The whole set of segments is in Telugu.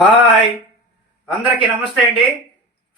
హాయ్, అందరికీ నమస్తే అండి.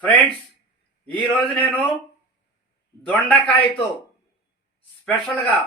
ఫ్రెండ్స్, ఈరోజు నేను దొండకాయతో స్పెషల్గా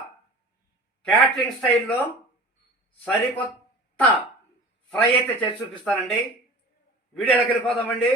క్యాటరింగ్ స్టైల్లో సరికొత్త ఫ్రై అయితే చేసి చూపిస్తానండి. వీడియోలోకి వెళ్ళిపోదామండి.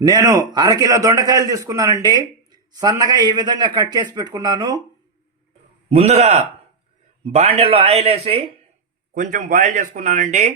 నేను అరకిలో దొండకాయలు తీసుకున్నానండి. సన్నగా ఈ విధంగా కట్ చేసి పెట్టుకున్నాను. ముందుగా బాండెల్లో ఆయిల్ వేసి కొంచెం బాయిల్ చేసుకున్నానండి.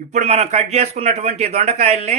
ఇప్పుడు మనం కట్ చేసుకున్నటువంటి దొండకాయల్ని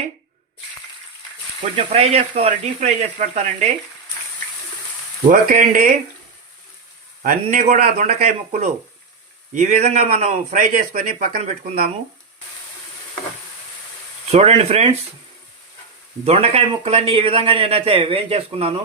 కొంచెం ఫ్రై చేసుకోవాలి, డీప్ ఫ్రై చేసి పెడతానండి. ఓకే అండి, అన్నీ కూడా దొండకాయ ముక్కలు ఈ విధంగా మనం ఫ్రై చేసుకొని పక్కన పెట్టుకుందాము. చూడండి ఫ్రెండ్స్, దొండకాయ ముక్కలన్నీ ఈ విధంగా నేనైతే వేయించేసుకున్నాను.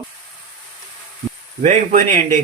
వేగిపోయినాయండి.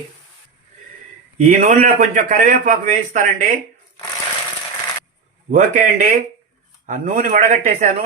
ఈ నూనెలో కొంచెం కరివేపాకు వేయిస్తానండి. ఓకే అండి, ఆ నూనె వడగట్టేశాను.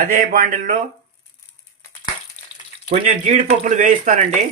అదే బాండిల్లో కొంచెం జీడిపప్పులు వేయిస్తానండి.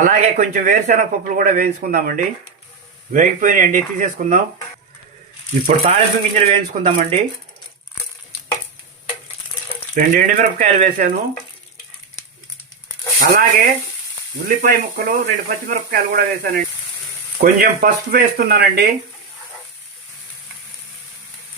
అలాగే కొంచెం వేరుశనగ పప్పులు కూడా వేయించుకుందామండి. వేగిపోయినాయండి, తీసేసుకుందాం. ఇప్పుడు తాలింపు గింజలు వేయించుకుందామండి. 2 ఎండుమిరపకాయలు వేసాను. అలాగే ఉల్లిపాయ ముక్కలు, 2 పచ్చిమిరపకాయలు కూడా వేసానండి. కొంచెం పసుపు వేస్తున్నానండి.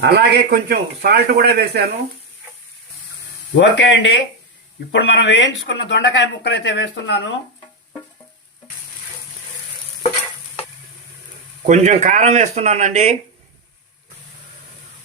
అలాగే కొంచెం సాల్ట్ కూడా వేసాను. ఓకే అండి, ఇప్పుడు మనం వేయించుకున్న దొండకాయ ముక్కలు అయితే వేస్తున్నాను. కొంచెం కారం వేస్తున్నానండి.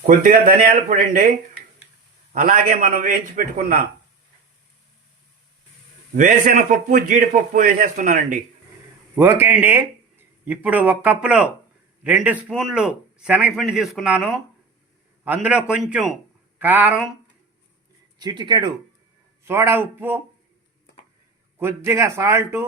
కొద్దిగా ధనియాల పొడి అండి. అలాగే మనం వేయించి పెట్టుకున్న వేసిన పప్పు, జీడిపప్పు వేసేస్తున్నానండి. ఓకే అండి, ఇప్పుడు 1 కప్పులో 2 స్పూన్లు శనగపిండి తీసుకున్నాను. అందులో కొంచెం కారం, చిటికెడు సోడా ఉప్పు, కొద్దిగా సాల్టు,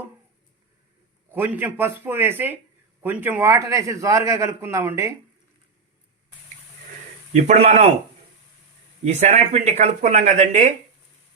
కొంచెం పసుపు వేసి కొంచెం వాటర్ వేసి జారుగా కలుపుకుందామండి. ఇప్పుడు మనం ఈ శనగపిండి కలుపుకున్నాం కదండి,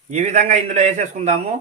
ఈ విధంగా ఇందులో వేసేసుకుందాము.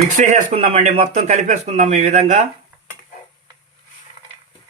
మిక్స్ చేసేసుకుందామండి, మొత్తం కలిపేసుకుందాము. ఈ విధంగా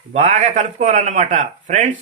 బాగా కలుపుకోవాలన్నమాట. ఫ్రెండ్స్,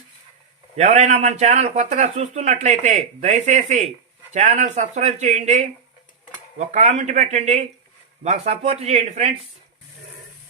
ఎవరైనా మన ఛానల్ కొత్తగా చూస్తున్నట్లయితే దయచేసి ఛానల్ సబ్స్క్రైబ్ చేయండి, ఒక కామెంట్ పెట్టండి, మాకు సపోర్ట్ చేయండి.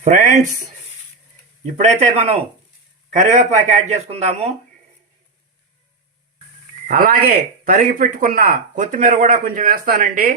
ఫ్రెండ్స్, ఇప్పుడైతే మనం కరివేపాకు యాడ్ చేసుకుందాము. అలాగే తరిగి పెట్టుకున్న కొత్తిమీర కూడా కొంచెం వేస్తానండి.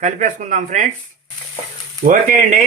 కలిపేసుకుందాం ఫ్రెండ్స్. ఓకే అండి,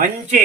మంచి